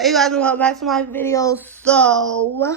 Hey guys, and welcome back to my video. So,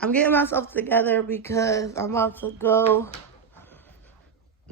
I'm getting myself together because I'm about to go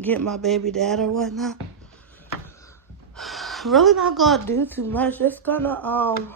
get my baby dad or whatnot. Really not gonna do too much. Just gonna, I'm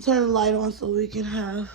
turning the light on so we can have,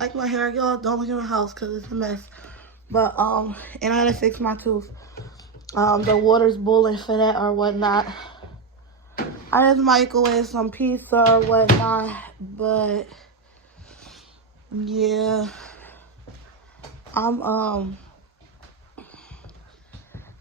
like my hair, y'all. Don't look in my house because it's a mess. But, and I gotta fix my tooth. The water's boiling for that or whatnot. I just microwave some pizza or whatnot, but yeah, I'm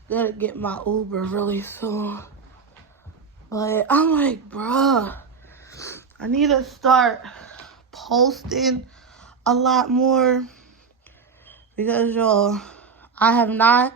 gonna get my Uber really soon. But I'm like, bruh, I need to start posting a lot more because y'all, I have not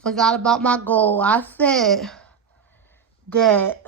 forgot about my goal. I said that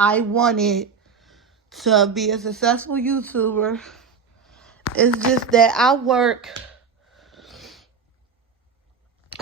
I wanted to be a successful YouTuber. It's just that I work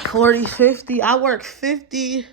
40, 50. I work 50-hour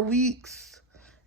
weeks.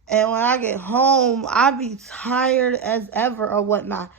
And when I get home, I be tired as ever or whatnot.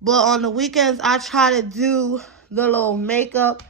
But on the weekends, I try to do the little makeup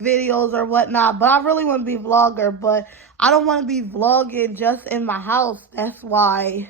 videos or whatnot. But I really want to be a vlogger. But I don't want to be vlogging just in my house. That's why,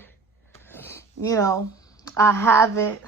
I haven't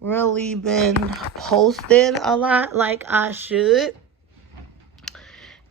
really been posting a lot like I should.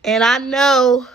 And I know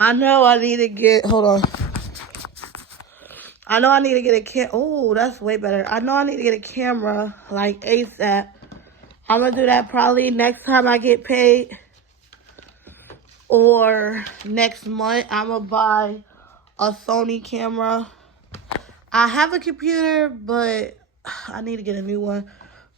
I need to get, hold on. I know I need to get a oh, that's way better. I know I need to get a camera like ASAP. I'm going to do that probably next time I get paid. Or next month, I'm going to buy a Sony camera. I have a computer, but I need to get a new one.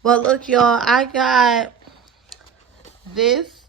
But look, y'all, I got this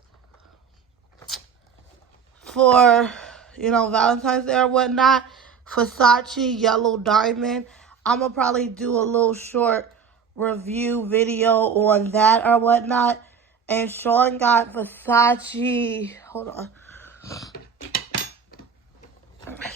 for, Valentine's Day or whatnot. Versace Yellow Diamond. I'm going to probably do a little short review video on that or whatnot. And Sean got Versace. Hold on.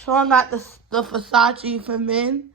Sean got the Versace for men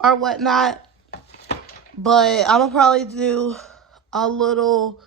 or whatnot. But I'm going to probably do a little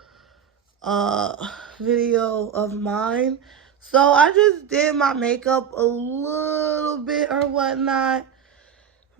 video of mine. So I just did my makeup a little bit or whatnot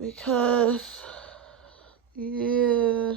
because, yeah,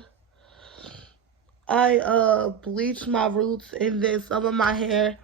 I bleached my roots and then some of my hair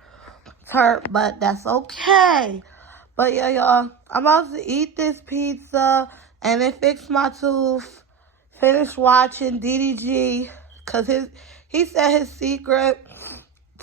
turned, but that's okay. But yeah, y'all, I'm about to eat this pizza and then fix my tooth, finish watching DDG because he said his secret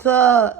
to,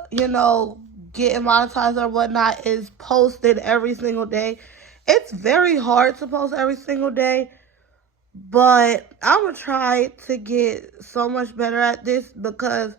getting monetized or whatnot is posted every single day. It's very hard to post every single day, but I'm going to try to get so much better at this because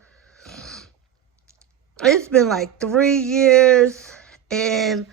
it's been like 3 years and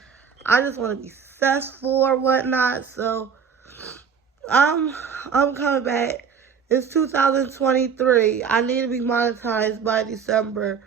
I just want to be successful or whatnot. So I'm coming back. It's 2023. I need to be monetized by December.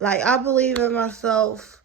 Like, I believe in myself.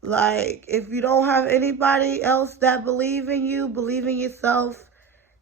Like, if you don't have anybody else that believe in you, believe in yourself,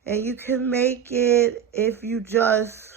and you can make it if you just,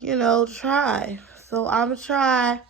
try. So I'm going to try.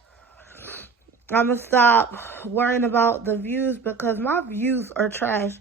I'm going to stop worrying about the views because my views are trash.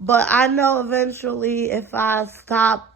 But I know eventually if I stop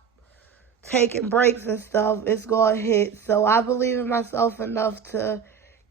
taking breaks and stuff, it's going to hit. So I believe in myself enough to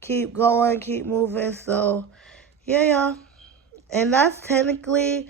keep going, keep moving. So, yeah, y'all. And that's technically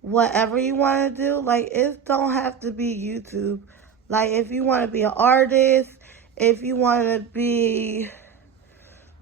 whatever you want to do. Like, it don't have to be YouTube. Like, if you want to be an artist, if you want to be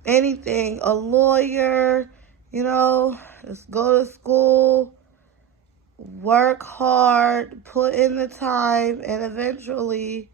anything, a lawyer, just go to school, work hard, put in the time, and eventually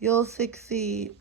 you'll succeed.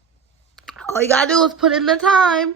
All you gotta do is put in the time.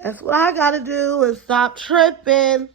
That's what I gotta do, and stop tripping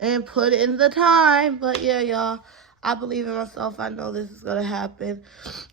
and put in the time. But yeah, y'all, I believe in myself. I know this is gonna happen.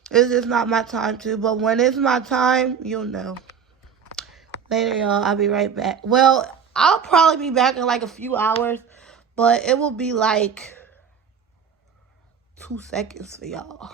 It's just not my time to, but when it's my time, you'll know. Later, y'all. I'll be right back. Well, I'll probably be back in like a few hours, but it will be like 2 seconds for y'all.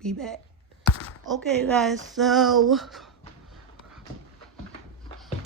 Be back. Okay, guys, so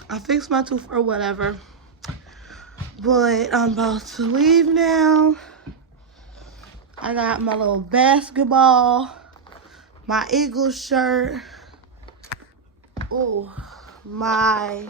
I fixed my tooth or whatever, but I'm about to leave now. I got my little basketball, my Eagles shirt, oh, my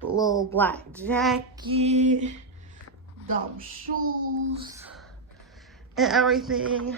little black jacket, dumb shoes, and everything.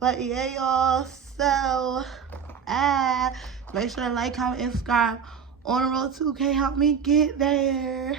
But yeah, y'all, so make sure to like, comment, and subscribe on the road to 2K. Help me get there.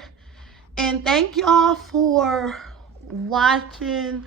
And thank y'all for watching.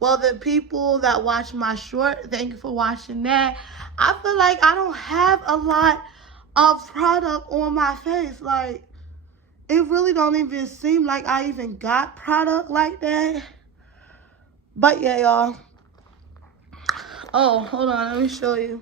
Well, the people that watch my short, thank you for watching that. I feel like I don't have a lot of product on my face. Like, it really don't even seem like I even got product like that. But yeah, y'all. Oh, hold on, let me show you.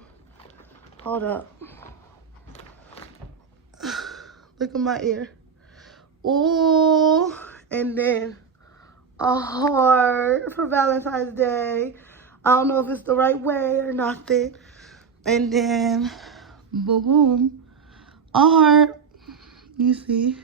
Hold up. Look at my ear. Ooh, and then a heart for Valentine's Day. I don't know if it's the right way or nothing. And then, boom, a heart. You see,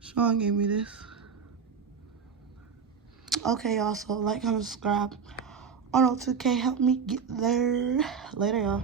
Sean gave me this. Okay, y'all, so like, comment, subscribe. On 2K, help me get there. Later, y'all.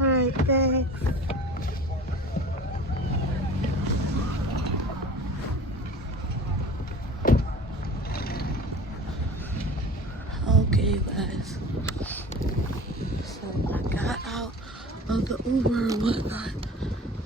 All right, thanks. Okay, guys. So I got out of the Uber or whatnot.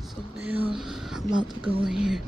So now I'm about to go in here.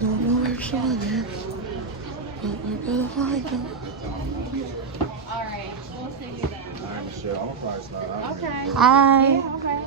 Don't know where Sean is, but we're gonna find him. Okay. Hi. Yeah, okay.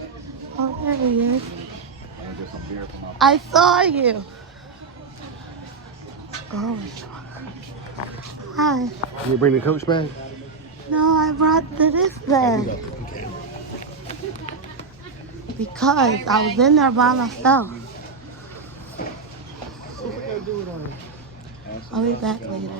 Oh, there he is. I saw you. Oh, hi. You bring the coach bag? No, I brought this bag. Because I was in there by myself. I'll be back later.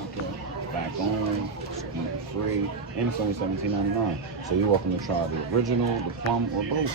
Back on, gluten free, and it's only $17.99. So you're welcome to try the original, the plum, or both.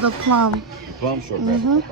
The plum. The plum shortbread.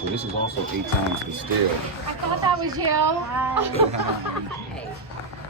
So this is also 8 times distilled. I thought that was you.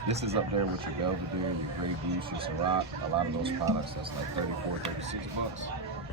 This is up there with your Belvedere, your Grey Goose, your Ciroc. A lot of those products that's like $34, $36.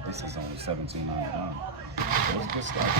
This is only $17.99. So it's good stuff.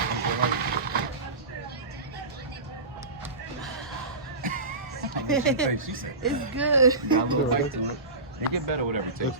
It's good. Got a little bite to it. It get better with every taste.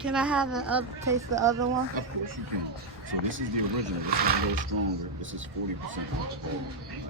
Can I have the taste the other one? Of course you can. So this is the original. This is a little stronger. This is 40%.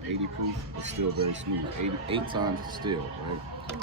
80 proof, but still very smooth. 8 times distilled, right?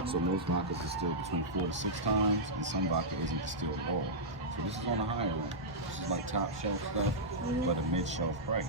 So most vodkas distill between 4 to 6 times, and some vodka isn't distilled at all. So this is on the higher end. This is like top shelf stuff, but a mid-shelf price.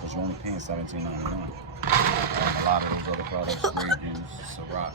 Because you're only paying $17.99. A lot of those other products, Grey Goose, Ciroc,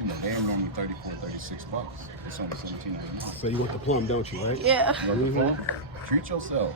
you know, they're normally $34, $36. It's only $17.99. So you want the plum, don't you, right? Yeah. You want the plum? Treat yourself.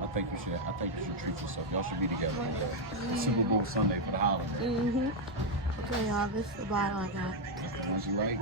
I think you should treat yourself. Y'all should be together. Super Bowl Sunday for the holiday. Okay, y'all, this is the bottle I got. The ones you like?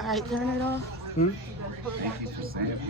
All right, turn it off. Thank you for saying it.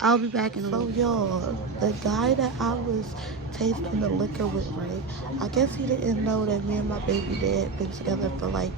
I'll be back in a little. So, y'all, the guy that I was tasting the liquor with, right? I guess he didn't know that me and my baby dad been together for like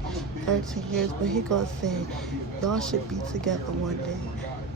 13 years, but he gonna say, y'all should be together one day.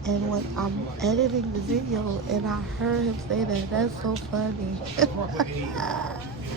And when I'm editing the video and I heard him say that, that's so funny.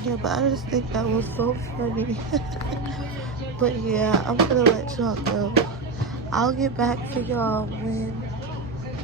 Yeah, but I just think that was so funny. But yeah, I'm gonna let y'all go. I'll get back to y'all when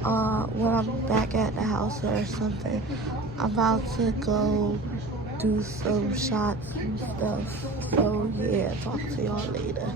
I'm back at the house or something. I'm about to go do some shots and stuff. So yeah, talk to y'all later.